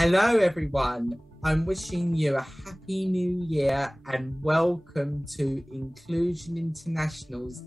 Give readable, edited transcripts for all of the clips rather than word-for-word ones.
Hello everyone, I'm wishing you a happy new year and welcome to Inclusion International's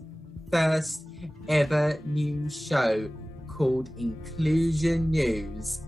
first ever news show called Inclusion News.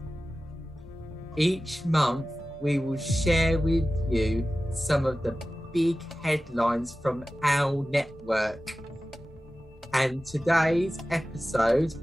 Each month we will share with you some of the big headlines from our network. And today's episode,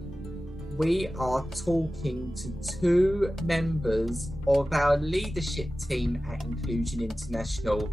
we are talking to two members of our leadership team at Inclusion International,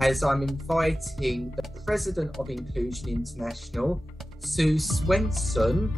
as I'm inviting the president of Inclusion International, Swenson,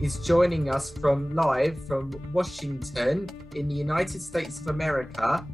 is joining us live from Washington in the United States of America,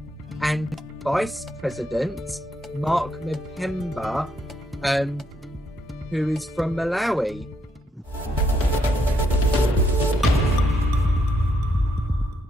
and Vice President Mark Mapemba, who is from Malawi.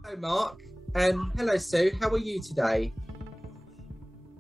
Hello, Mark. Hello, Sue. How are you today?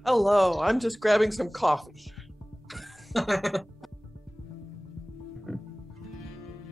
Hello. I'm just grabbing some coffee.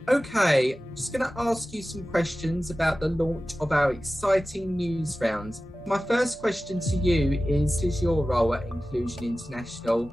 Okay, I'm just going to ask you some questions about the launch of our exciting news round. My first question to you is your role at Inclusion International?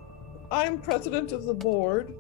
I'm president of the board,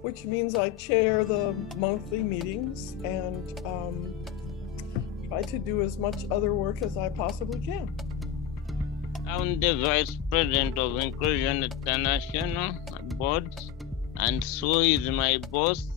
which means I chair the monthly meetings and try to do as much other work as I possibly can. I'm the vice president of Inclusion International board, and Sue is my boss.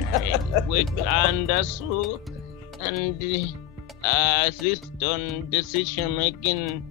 I work under Sue and assist on decision making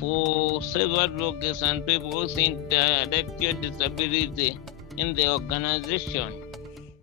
for several advocates and people with intellectual disability in the organization.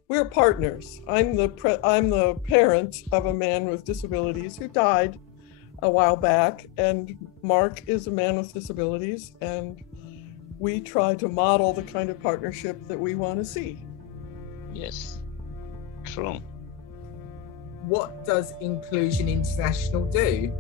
We're partners. I'm the parent of a man with disabilities who died a while back, and Mark is a man with disabilities, and we try to model the kind of partnership that we want to see. Yes, true. What does Inclusion International do?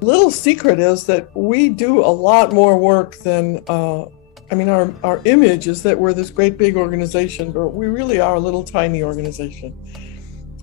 Little secret is that we do a lot more work than our image is that we're this great big organization, but we really are a little tiny organization.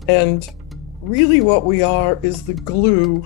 And really what we are is the glue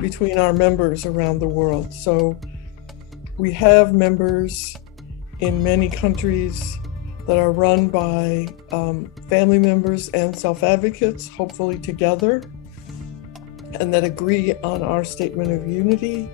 between our members around the world. So we have members in many countries that are run by family members and self-advocates, hopefully together, and that agree on our statement of unity.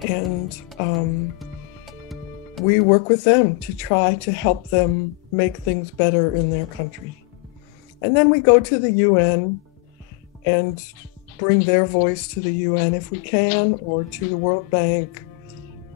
And we work with them to try to help them make things better in their country. And then we go to the UN and bring their voice to the UN if we can, or to the World Bank,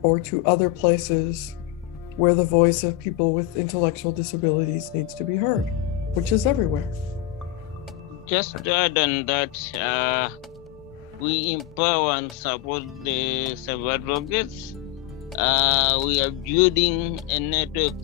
or to other places where the voice of people with intellectual disabilities needs to be heard, which is everywhere. Just to add on that, we empower and support the self-advocates. We are building a network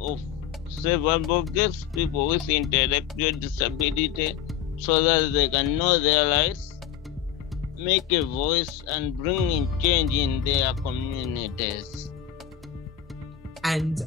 of self-advocates, people with intellectual disability, so that they can know their rights, make a voice, and bring in change in their communities. And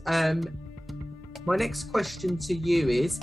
my next question to you is,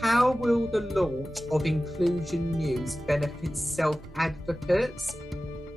how will the launch of Inclusion News benefit self-advocates,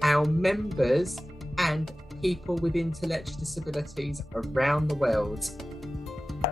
our members, and people with intellectual disabilities around the world?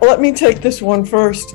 Let me take this one first.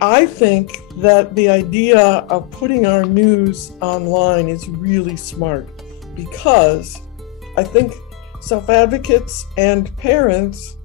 I think that the idea of putting our news online is really smart, because I think self-advocates and parents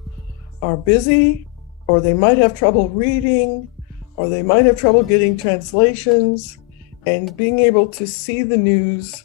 are busy, or they might have trouble reading, or they might have trouble getting translations, and being able to see the news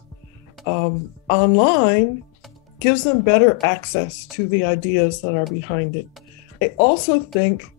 online gives them better access to the ideas that are behind it. I also think,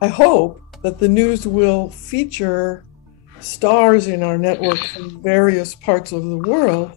I hope that the news will feature stars in our network from various parts of the world.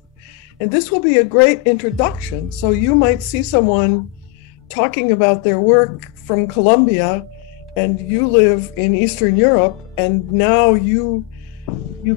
And this will be a great introduction. So you might see someone talking about their work from Colombia, and you live in Eastern Europe, and now you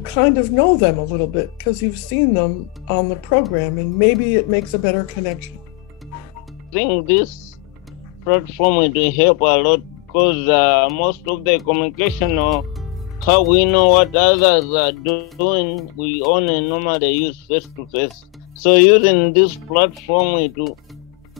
kind of know them a little bit because you've seen them on the program, and maybe it makes a better connection. I think this platform will help a lot, because most of the communication how we know what others are doing, we only normally use face-to-face. So using this platform,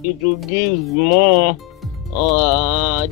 it will give more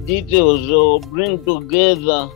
details or bring together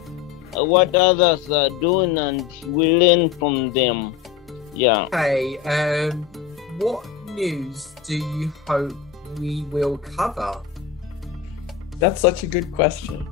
what others are doing, and we learn from them. Yeah. Okay, what news do you hope we will cover? That's such a good question.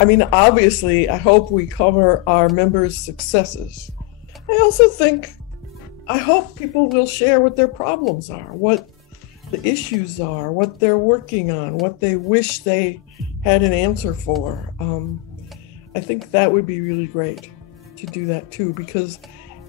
I mean, obviously, I hope we cover our members' successes. I also I hope people will share what their problems are, what the issues are, what they're working on, what they wish they had an answer for. I think that would be really great to do that too, because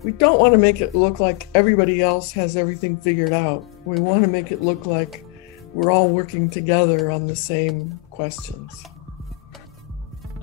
we don't want to make it look like everybody else has everything figured out. We want to make it look like we're all working together on the same questions.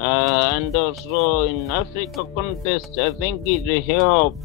And also in Africa context, I think it will help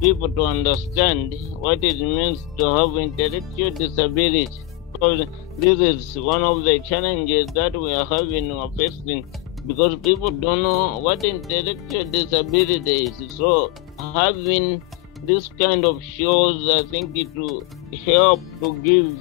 people to understand what it means to have intellectual disability. Because this is one of the challenges that we are having or facing, because people don't know what intellectual disability is. So having this kind of shows, I think it will help to give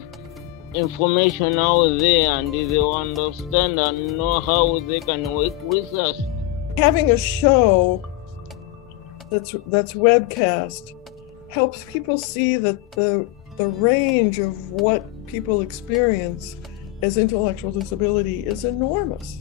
information out there, and they will understand and know how they can work with us. Having a show that's webcast helps people see that the range of what people experience as intellectual disability is enormous.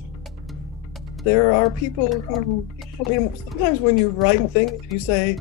There are people who, I mean, sometimes when you write things, you say,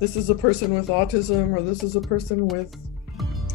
this is a person with autism, or this is a person with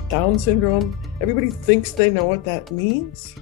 Down syndrome. Everybody thinks they know what that means,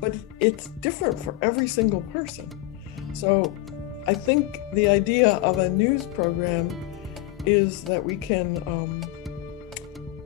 but it's different for every single person. So I think the idea of a news program is that we can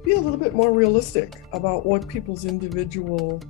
be a little bit more realistic about what people's your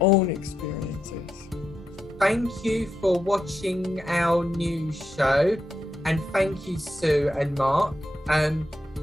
own experience is. Thank you for watching our news show, and thank you, Sue and Mark.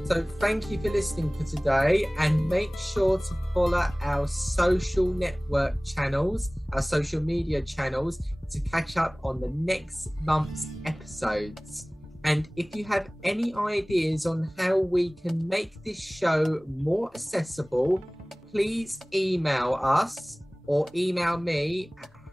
So thank you for listening for today, and make sure to follow our social network channels, our social media channels, to catch up on the next month's episodes. And if you have any ideas on how we can make this show more accessible, please email us or email me at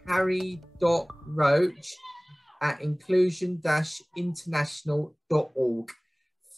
harry.roche@inclusion-international.org.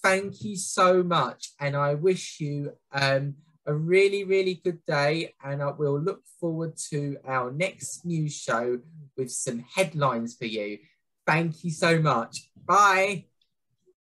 Thank you so much, and I wish you a really, really good day, and I will look forward to our next news show with some headlines for you. Thank you so much. Bye.